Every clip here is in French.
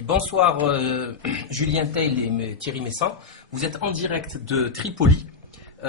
dit bonsoir Julien Teil et Thierry Messin. Vous êtes en direct de Tripoli. Il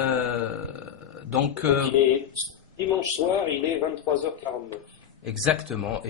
est dimanche soir, il est 23h49. Exactement.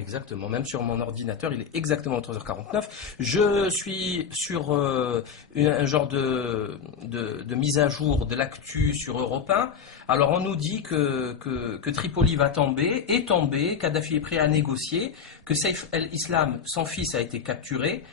Même sur mon ordinateur, il est exactement 23h49. Je suis sur un genre de mise à jour de l'actu sur Europe 1. Alors, on nous dit que Tripoli va tomber, est tombé, Kadhafi est prêt à négocier, que Saif el-Islam, son fils, a été capturé.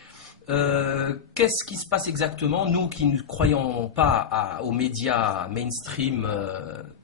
Qu'est-ce qui se passe exactement, nous qui ne croyons pas aux médias mainstream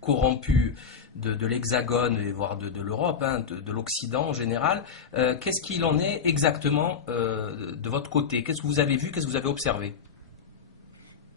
corrompus de l'Hexagone et voire de l'Europe, de l'Occident en général, qu'est-ce qu'il en est exactement de votre côté? Qu'est-ce que vous avez vu, qu'est-ce que vous avez observé?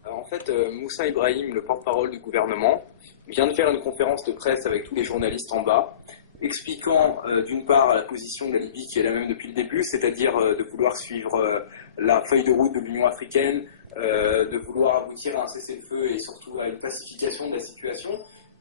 Alors en fait, Moussa Ibrahim, le porte-parole du gouvernement, vient de faire une conférence de presse avec tous les journalistes en bas, expliquant d'une part la position de la Libye qui est la même depuis le début, c'est-à-dire de vouloir suivre la feuille de route de l'Union africaine, de vouloir aboutir à un cessez-le-feu et surtout à une pacification de la situation,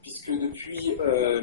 puisque depuis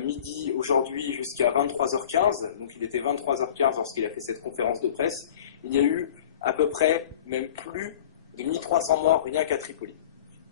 midi aujourd'hui jusqu'à 23h15, donc il était 23h15 lorsqu'il a fait cette conférence de presse, il y a eu à peu près, même plus de 1300 morts rien qu'à Tripoli.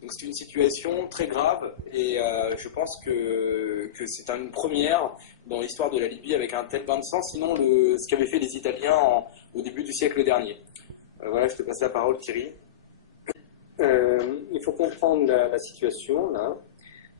Donc c'est une situation très grave et je pense que c'est une première dans l'histoire de la Libye avec un tel bain de sang, sinon ce qu'avaient fait les Italiens au début du siècle dernier. Voilà, je te passe la parole Thierry. Il faut comprendre la situation là.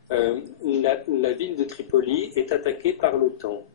La ville de Tripoli est attaquée par l'OTAN.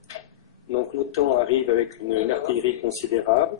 Donc l'OTAN arrive avec une artillerie considérable.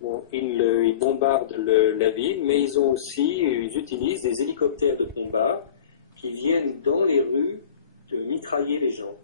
Bon, ils bombardent la ville, mais ils utilisent des hélicoptères de combat qui viennent dans les rues de mitrailler les gens.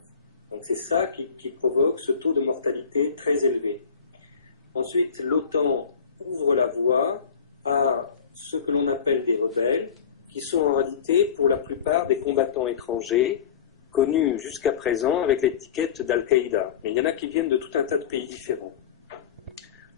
Donc c'est ça qui provoque ce taux de mortalité très élevé. Ensuite, l'OTAN ouvre la voie à ce que l'on appelle des rebelles, qui sont en réalité pour la plupart des combattants étrangers, connus jusqu'à présent avec l'étiquette d'Al-Qaïda. Mais il y en a qui viennent de tout un tas de pays différents.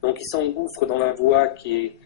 Donc ils s'engouffrent dans la voie qui est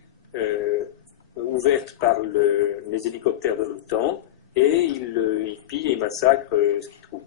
ouverte par les hélicoptères de l'OTAN et ils pillent et massacrent ce qu'ils trouvent.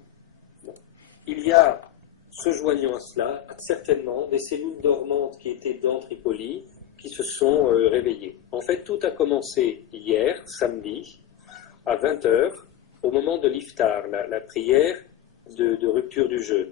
Bon. Il y a, se joignant à cela, certainement des cellules dormantes qui étaient dans Tripoli, qui se sont réveillés. En fait, tout a commencé hier, samedi, à 20h, au moment de l'iftar, la prière de rupture du jeûne.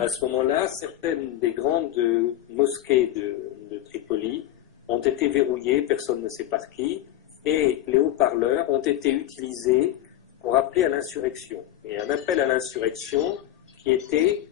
À ce moment-là, certaines des grandes mosquées de Tripoli ont été verrouillées, personne ne sait par qui, et les haut-parleurs ont été utilisés pour appeler à l'insurrection. Et un appel à l'insurrection qui était,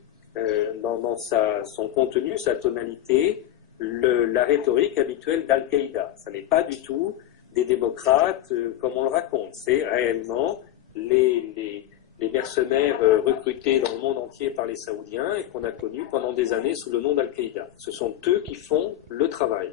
dans son contenu, sa tonalité, la rhétorique habituelle d'Al-Qaïda. Ça n'est pas du tout des démocrates comme on le raconte. C'est réellement les mercenaires recrutés dans le monde entier par les Saoudiens et qu'on a connus pendant des années sous le nom d'Al-Qaïda. Ce sont eux qui font le travail.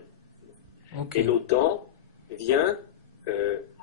Okay. Et l'OTAN vient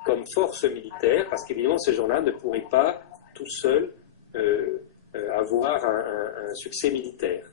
comme force militaire, parce qu'évidemment ces gens-là ne pourraient pas tout seuls avoir un succès militaire.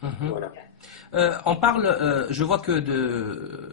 Voilà. On parle, je vois que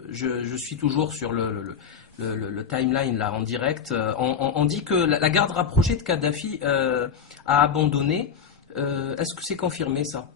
je suis toujours sur le timeline là en direct. On dit que la garde rapprochée de Kadhafi a abandonné. Est-ce que c'est confirmé ça?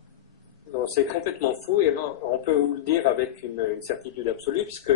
Non, c'est complètement faux et non, on peut vous le dire avec une certitude absolue puisque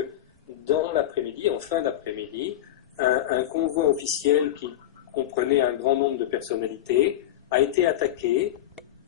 dans l'après-midi, en fin d'après-midi, un convoi officiel qui comprenait un grand nombre de personnalités a été attaqué.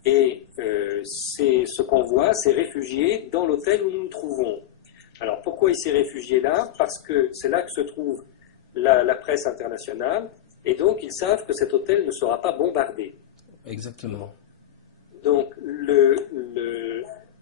Et ce convoi s'est réfugié dans l'hôtel où nous nous trouvons. Alors pourquoi il s'est réfugié là? Parce que c'est là que se trouve la presse internationale, et donc ils savent que cet hôtel ne sera pas bombardé. Exactement. Donc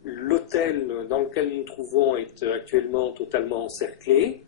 l'hôtel dans lequel nous nous trouvons est actuellement totalement encerclé.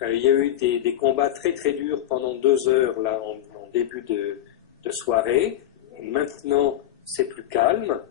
Il y a eu des combats très très durs pendant 2 heures là, en début de soirée. Maintenant, c'est plus calme,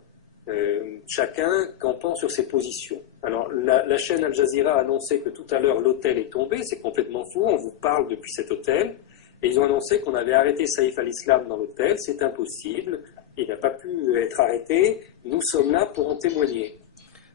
chacun campant sur ses positions. Alors, la chaîne Al Jazeera a annoncé que tout à l'heure l'hôtel est tombé, c'est complètement faux, on vous parle depuis cet hôtel, et ils ont annoncé qu'on avait arrêté Saif al-Islam dans l'hôtel, c'est impossible, il n'a pas pu être arrêté, nous sommes là pour en témoigner.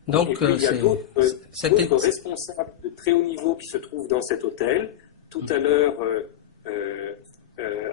Donc, et puis, il y a d'autres responsables de très haut niveau qui se trouvent dans cet hôtel. Tout à l'heure,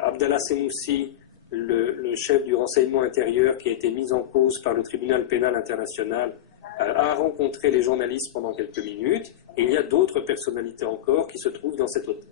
Abdallah Senoussi, le chef du renseignement intérieur qui a été mis en cause par le tribunal pénal international, a rencontré les journalistes pendant quelques minutes, et il y a d'autres personnalités encore qui se trouvent dans cet hôtel.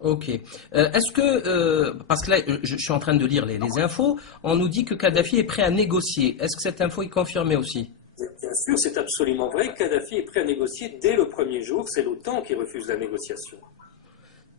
Ok. Est-ce que, parce que là, je suis en train de lire les infos, on nous dit que Kadhafi est prêt à négocier. Est-ce que cette info est confirmée aussi? Bien sûr, c'est absolument vrai. Kadhafi est prêt à négocier dès le premier jour. C'est l'OTAN qui refuse la négociation.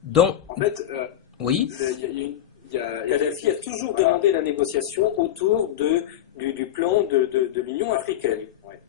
Donc, En fait, oui. Kadhafi a toujours demandé la négociation autour du plan de l'Union africaine. Ouais.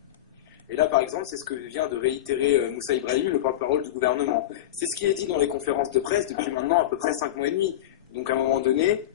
Et là, par exemple, c'est ce que vient de réitérer Moussa Ibrahim, le porte-parole du gouvernement. C'est ce qui est dit dans les conférences de presse depuis maintenant à peu près 5 mois et demi. Donc à un moment donné,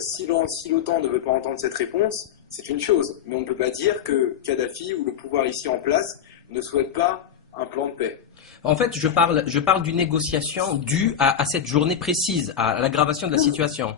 si l'OTAN ne veut pas entendre cette réponse, c'est une chose. Mais on ne peut pas dire que Kadhafi ou le pouvoir ici en place ne souhaite pas un plan de paix. En fait, je parle d'une négociation due à cette journée précise, à l'aggravation de la situation.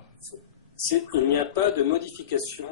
Il n'y a pas de modification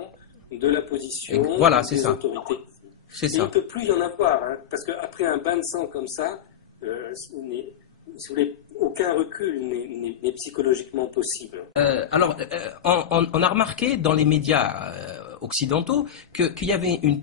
de la position voilà, c'est des ça. autorités. C'est Il ça. ne peut plus y en avoir, hein, parce qu'après un bain de sang comme ça, si vous voulez, aucun recul n'est psychologiquement possible. Alors, on a remarqué dans les médias occidentaux qu'il y avait une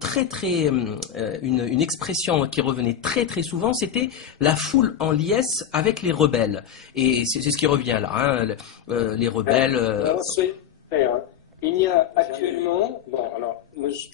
expression qui revenait très très souvent, c'était la foule en liesse avec les rebelles. Et c'est ce qui revient là, hein, les rebelles. Alors, c'est clair, hein. Il y a actuellement, bon, alors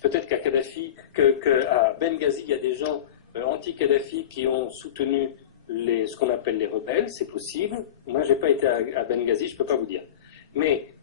peut-être qu'à Kadhafi, qu'à Benghazi, il y a des gens anti-Kadhafi qui ont soutenu ce qu'on appelle les rebelles, c'est possible. Moi, je n'ai pas été à Benghazi, je ne peux pas vous dire. Mais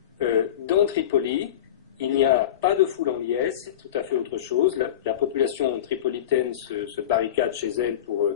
dans Tripoli, il n'y a pas de foule en liesse, c'est tout à fait autre chose. La population tripolitaine se barricade chez elle pour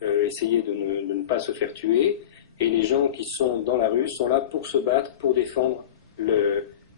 essayer de ne pas se faire tuer. Et les gens qui sont dans la rue sont là pour se battre, pour défendre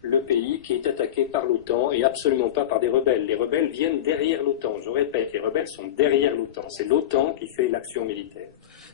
le pays qui est attaqué par l'OTAN et absolument pas par des rebelles. Les rebelles viennent derrière l'OTAN. Je répète, les rebelles sont derrière l'OTAN. C'est l'OTAN qui fait l'action militaire.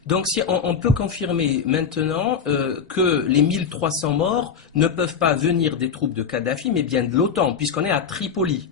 Donc, si on peut confirmer maintenant que les 1300 morts ne peuvent pas venir des troupes de Kadhafi, mais bien de l'OTAN, puisqu'on est à Tripoli.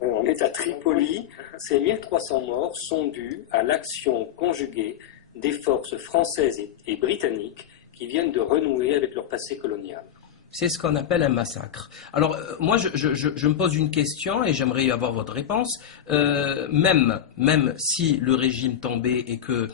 On est à Tripoli. Ces 1300 morts sont dus à l'action conjuguée des forces françaises et britanniques qui viennent de renouer avec leur passé colonial. C'est ce qu'on appelle un massacre. Alors, moi, je me pose une question et j'aimerais y avoir votre réponse. Même si le régime tombait et que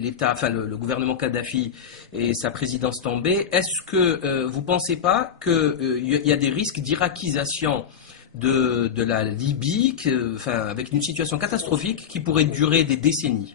l'État, enfin le gouvernement Kadhafi et sa présidence tombaient, est-ce que vous ne pensez pas qu'il y a des risques d'irakisation de la Libye, avec une situation catastrophique qui pourrait durer des décennies?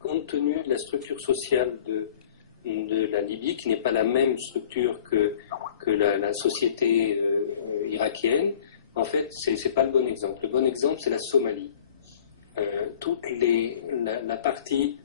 Compte tenu de la structure sociale de la Libye, qui n'est pas la même structure que la société irakienne, en fait, c'est pas le bon exemple. Le bon exemple, c'est la Somalie. La partie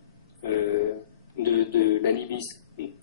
de la Libye,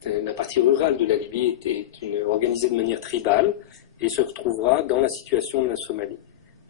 la partie rurale de la Libye était organisée de manière tribale et se retrouvera dans la situation de la Somalie.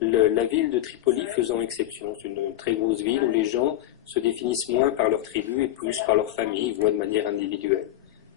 La ville de Tripoli faisant exception, c'est une très grosse ville où les gens se définissent moins par leur tribu et plus par leur famille, ils voient de manière individuelle.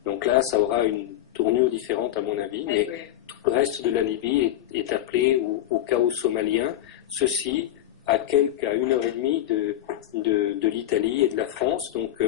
Donc là, ça aura une tournure différente à mon avis, mais tout le reste de la Libye est appelé au chaos somalien, ceci à 1h30 de l'Italie et de la France. Donc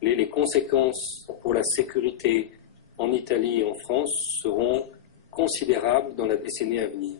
les conséquences pour la sécurité en Italie et en France seront considérables dans la décennie à venir.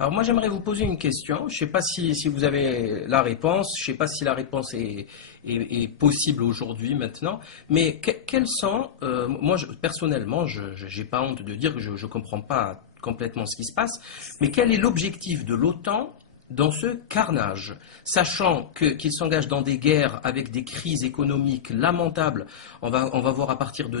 Alors moi j'aimerais vous poser une question, je ne sais pas si vous avez la réponse, je ne sais pas si la réponse est possible aujourd'hui, maintenant, mais quels sont, moi personnellement, je n'ai pas honte de dire que je ne comprends pas complètement ce qui se passe, mais quel est l'objectif de l'OTAN dans ce carnage, sachant qu'il s'engage dans des guerres avec des crises économiques lamentables. On va voir à partir de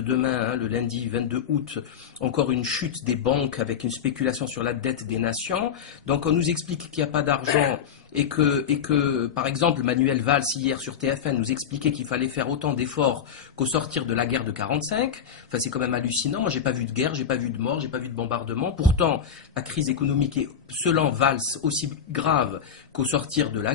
demain, le lundi 22 août, encore une chute des banques avec une spéculation sur la dette des nations. Donc on nous explique qu'il n'y a pas d'argent et que, par exemple, Manuel Valls, hier sur TF1, nous expliquait qu'il fallait faire autant d'efforts qu'au sortir de la guerre de 1945. Enfin, c'est quand même hallucinant. Moi, j'ai pas vu de guerre, j'ai pas vu de mort, j'ai pas vu de bombardement. Pourtant, la crise économique est, selon Valls, aussi grave qu'au sortir de la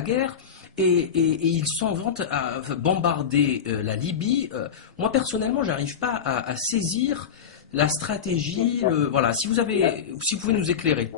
guerre. Et ils s'en vantent à bombarder la Libye. Moi, personnellement, j'arrive pas à saisir la stratégie. Voilà. Si vous pouvez nous éclairer.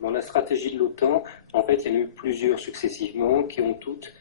Dans la stratégie de l'OTAN, en fait, il y en a eu plusieurs successivement qui ont toutes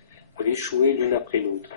échoué l'une après l'autre.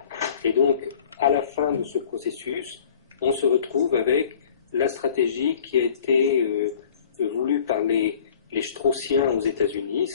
Et donc, à la fin de ce processus, on se retrouve avec la stratégie qui a été voulue par les les Straussiens aux États-Unis.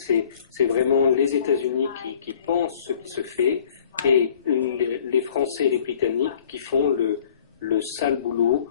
C'est vraiment les États-Unis qui pensent ce qui se fait et les Français et les Britanniques qui font le sale boulot,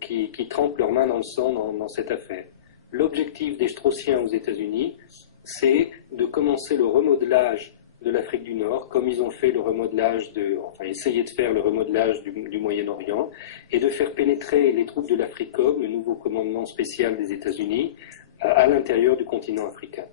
qui trempent leurs mains dans le sang dans cette affaire. L'objectif des Straussiens aux États-Unis, c'est de commencer le remodelage de l'Afrique du Nord, comme ils ont fait le remodelage essayer de faire le remodelage du Moyen-Orient, et de faire pénétrer les troupes de l'AFRICOM, le nouveau commandement spécial des États-Unis, à l'intérieur du continent africain.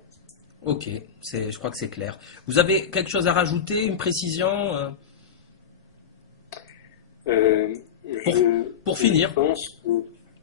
Ok, je crois que c'est clair. Vous avez quelque chose à rajouter, une précision pour finir.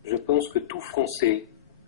Je pense que tout Français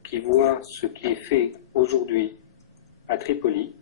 qui voit ce qui est fait aujourd'hui à Tripoli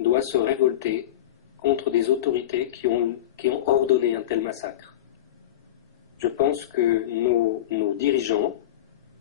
doit se révolter contre des autorités qui ont ordonné un tel massacre. Je pense que nos dirigeants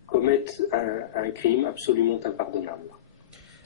commettent un crime absolument impardonnable.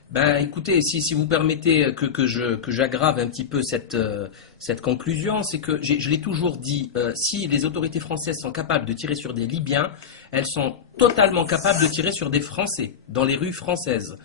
Ben, écoutez, si vous permettez que j'aggrave un petit peu cette conclusion, c'est que je l'ai toujours dit, si les autorités françaises sont capables de tirer sur des Libyens, elles sont totalement capables de tirer sur des Français, dans les rues françaises.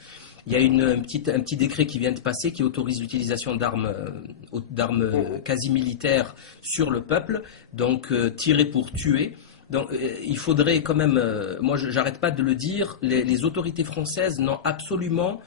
Il y a un petit décret qui vient de passer qui autorise l'utilisation d'armes quasi militaires sur le peuple, donc tirer pour tuer. Donc, il faudrait quand même, moi j'arrête pas de le dire, les autorités françaises n'ont absolument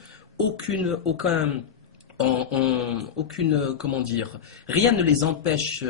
comment dire, rien ne les empêche,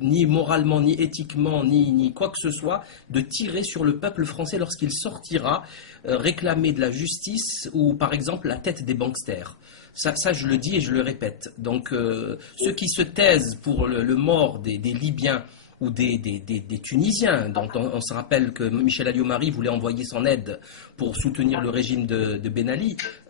ni moralement, ni éthiquement, ni quoi que ce soit, de tirer sur le peuple français lorsqu'il sortira réclamer de la justice ou, par exemple, la tête des banksters. Ça, je le dis et je le répète. Donc, ceux qui se taisent pour le mort des Libyens ou des Tunisiens, dont on se rappelle que Michel Alliot-Marie voulait envoyer son aide pour soutenir le régime de Ben Ali,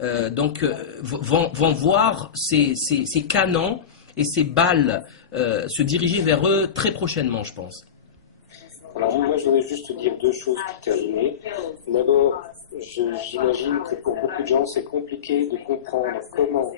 vont voir ces canons et ces balles se diriger vers eux très prochainement, je pense. Alors moi, je voudrais juste dire deux choses pour terminer. D'abord, j'imagine que pour beaucoup de gens, c'est compliqué de comprendre comment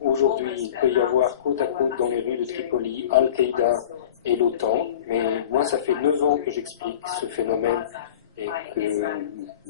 aujourd'hui il peut y avoir côte à côte dans les rues de Tripoli Al-Qaïda et l'OTAN, mais moi ça fait 9 ans que j'explique ce phénomène et que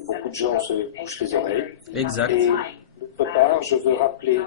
beaucoup de gens se bouchent les oreilles. Exact. Et d'autre part, je veux rappeler,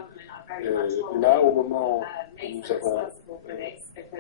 là au moment où nous avons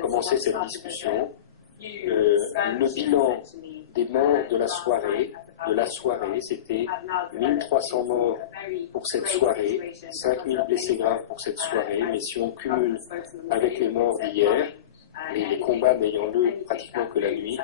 commencé cette discussion, le bilan des morts de la soirée, c'était 1300 morts pour cette soirée, 5000 blessés graves pour cette soirée, mais si on cumule avec les morts d'hier, et les combats n'ayant lieu pratiquement que la nuit,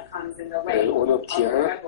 on obtient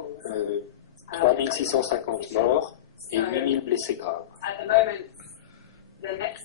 3650 morts et 8000 blessés graves.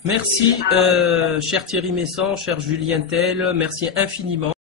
Merci, cher Thierry Messant, cher Julien Tell, merci infiniment.